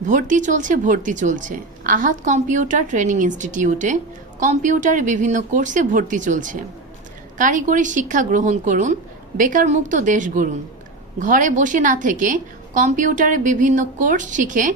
ভর্তি চলছে আহাদ computer training ইনস্টিটিউটে কম্পিউটারে বিভিন্ন কোর্সে ভর্তি চলছে। কারিগরি শিক্ষা গ্রহণ করুন, বেকার মুক্ত দেশ গড়ুন। ঘরে বসে না থেকে কম্পিউটারে বিভিন্ন কোর্স শিখে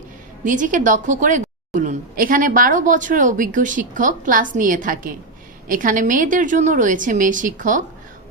নিজেকে দক্ষ করে তুলুন। এখানে 12 বছরের অভিজ্ঞ শিক্ষক ক্লাস নিয়ে থাকে। এখানে মেয়েদের জন্য রয়েছে মেয়ে শিক্ষক।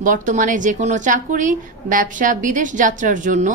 বর্তমানে যে কোনো চাকুরি, ব্যবসা, বিদেশ যাত্রার জন্য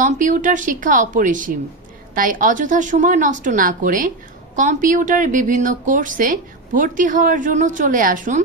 কম্পিউটার শিক্ষা অপরিসীম। তাই অযথা সময় নষ্ট না করে কম্পিউটারের বিভিন্ন কোর্সে ভর্তি হওয়ার জন্য চলে আসুন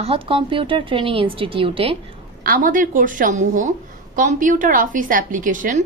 আহাদ কম্পিউটার ট্রেনিং ইনস্টিটিউটে। আমাদের কোর্সসমূহ computer office application,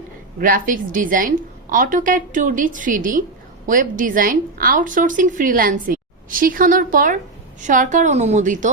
graphics design, autocad 2D 3D, web design, outsourcing, freelancing. শিখানোর পর সরকার অনুমোদিত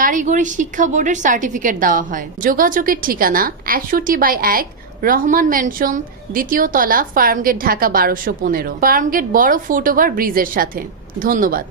কারিগরি শিক্ষা বোর্ডের সার্টিফিকেট দেওয়া হয়। যোগাযোগের ঠিকানা 100/1 রহমান ম্যানশন, 2য় তলা, ফার্মগেট, ঢাকা 1215। ফার্মগেট বড় ফুটওভার ব্রিজের সাথে। ধন্যবাদ।